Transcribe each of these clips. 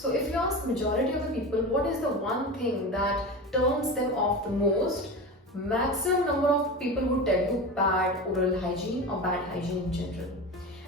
So if you ask majority of the people what is the one thing that turns them off the most, maximum number of people would tell you bad oral hygiene or bad hygiene in general.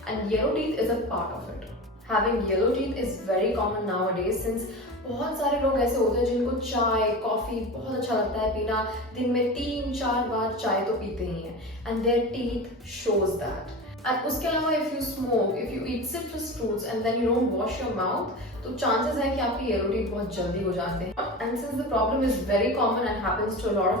And yellow teeth is a part of it. Having yellow teeth is very common nowadays since बहुत सारे लोग ऐसे होते हैं जिनको चाय कॉफी बहुत अच्छा लगता है पीना, दिन में 3-4 बार चाय तो पीते ही हैं, and their teeth shows that. And उसके अलावा if you smoke, if you eat citrus fruits and then you don't wash your mouth, तो chances है कि आपकी yellow teeth बहुत जल्दी हो जाते हैं. And since the problem is very common and happens to a lot of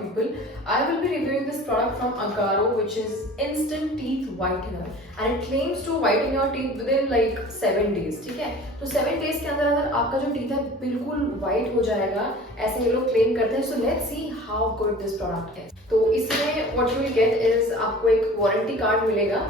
people, I will be reviewing this product from Agaro, which is Instant Teeth Whitener, and it claims to whiten your teeth within like 7 days. ठीक है, तो 7 days के अंदर अगर आपका जो teeth है बिल्कुल white हो जाएगा, ऐसे ये लोग claim करते हैं. So let's see how good this product is. तो इसमें what you will get is आपको एक warranty card मिलेगा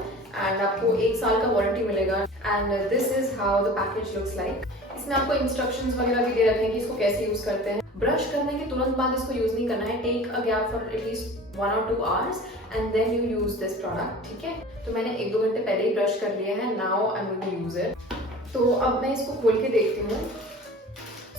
and आपको 1 साल का warranty मिलेगा, and this is how the package looks like. इसमें आपको इंस्ट्रक्शंस वगैरह भी दे रखे हैं कि इसको कैसे यूज करते हैं. ब्रश करने के तुरंत बाद इसको यूज नहीं करना है. Take a gap for at least 1 or 2 hours and then you use this product. ठीक है, तो मैंने 1-2 घंटे पहले ही ब्रश कर लिया है. Now I am going to use it. तो अब मैं इसको खोल के देखती हूँ.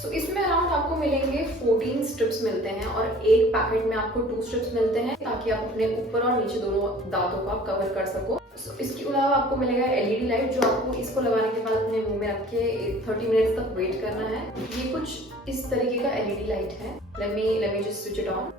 सो इसमें अराउंड आपको मिलेंगे 14 स्ट्रिप्स मिलते हैं और एक पैकेट में आपको 2 स्ट्रिप्स मिलते हैं ताकि आप अपने ऊपर और नीचे दोनों दांतों को आप कवर कर सको. इसके अलावा आपको मिलेगा एलईडी लाइट जो आपको इसको लगाने के बाद अपने मुंह में रख के 30 मिनट्स तक वेट करना है. ये कुछ इस तरीके का एलईडी लाइट है. Late me just switch it on.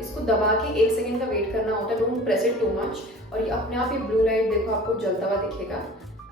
इसको दबा के 1 सेकंड का वेट करना होता है. Don't press it too much. और ये अपने आप ही ब्लू लाइट देखो आपको जलता हुआ दिखेगा.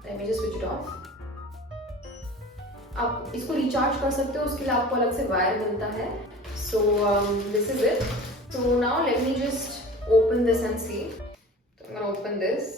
Late me just switch it of. आप इसको रिचार्ज कर सकते हो, उसके लिए आपको अलग से वायर मिलता है. So this is it. So now let me just open this and see. I'm gonna open this.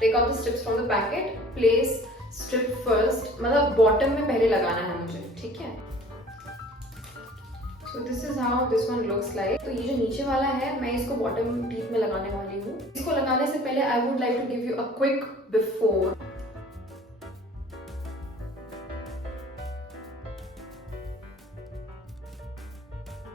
Take out the strips from the packet. Place strip first. मतलब bottom में पहले लगाना है मुझे. ठीक है. So this is how this one looks like. तो ये जो नीचे वाला है मैं इसको bottom teeth में लगाने वाली हूँ. इसको लगाने से पहले I would like to give you a quick before.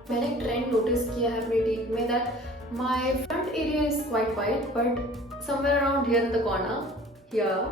मैंने एक ट्रेंड नोटिस किया है अपने टीथ में that my front area is quite white, but somewhere around here in the corner, here,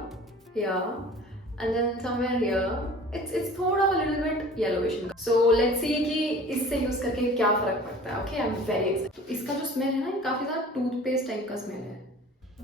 and then somewhere here, it's थोड़ा a little bit yellowish. So let's see कि इससे यूज करके क्या फर्क पड़ता है. Okay, I'm very excited. तो इसका जो स्मेल है ना, काफी ज्यादा टूथपेस्ट टाइप का स्मेल है.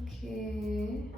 Okay.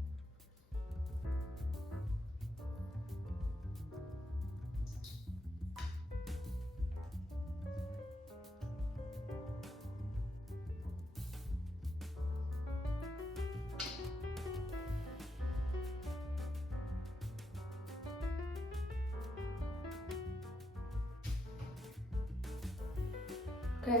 Okay,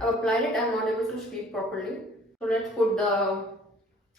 I've applied it. I'm not able to speak properly. So let's put the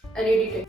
LED tape.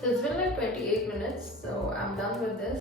So it's been like 28 minutes. So I'm done with this.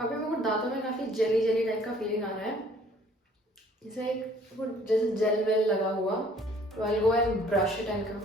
अभी मेरे को दांतों में काफी जेली जेली टाइप का फीलिंग आ रहा है, जैसे एक जैसे जेल वेल लगा हुआ. तो I'll go and brush it and come.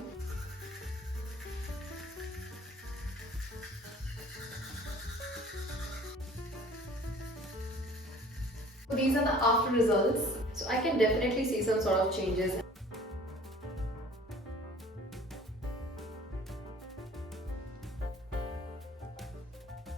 So these are the after results. So I can definitely see some sort of changes.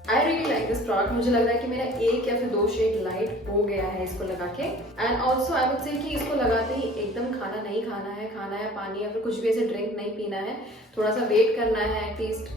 I really like this product. मुझे लग रहा है कि मेरा 1 या फिर 2 शेड लाइट हो गया है इसको लगा के. And also I would say कि इसको लगाते ही एकदम खाना नहीं खाना है, खाना है पानी या फिर कुछ भी ऐसे ड्रिंक नहीं पीना है. थोड़ा सा वेट करना है एटलीस्ट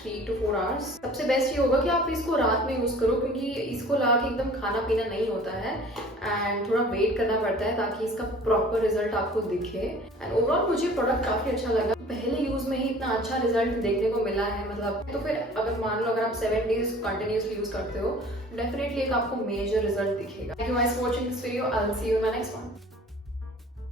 3 to 4 hours. सबसे बेस्ट ये होगा कि आप इसको रात में यूज करो क्योंकि इसको लगा के एकदम खाना पीना नहीं होता है एंड थोड़ा वेट करना पड़ता है ताकि इसका प्रॉपर रिजल्ट आपको दिखे. एंड ओवरऑल मुझे प्रोडक्ट काफी अच्छा लगा. पहले यूज में ही इतना अच्छा रिजल्ट देखने को मिला है, मतलब तो फिर अगर मान लो अगर आप 7 days कंटिन्यूसली यूज करते हो डेफिनेटली एक आपको मेजर रिजल्ट दिखेगा. Thank you guys for watching this video. I will see you in my next one.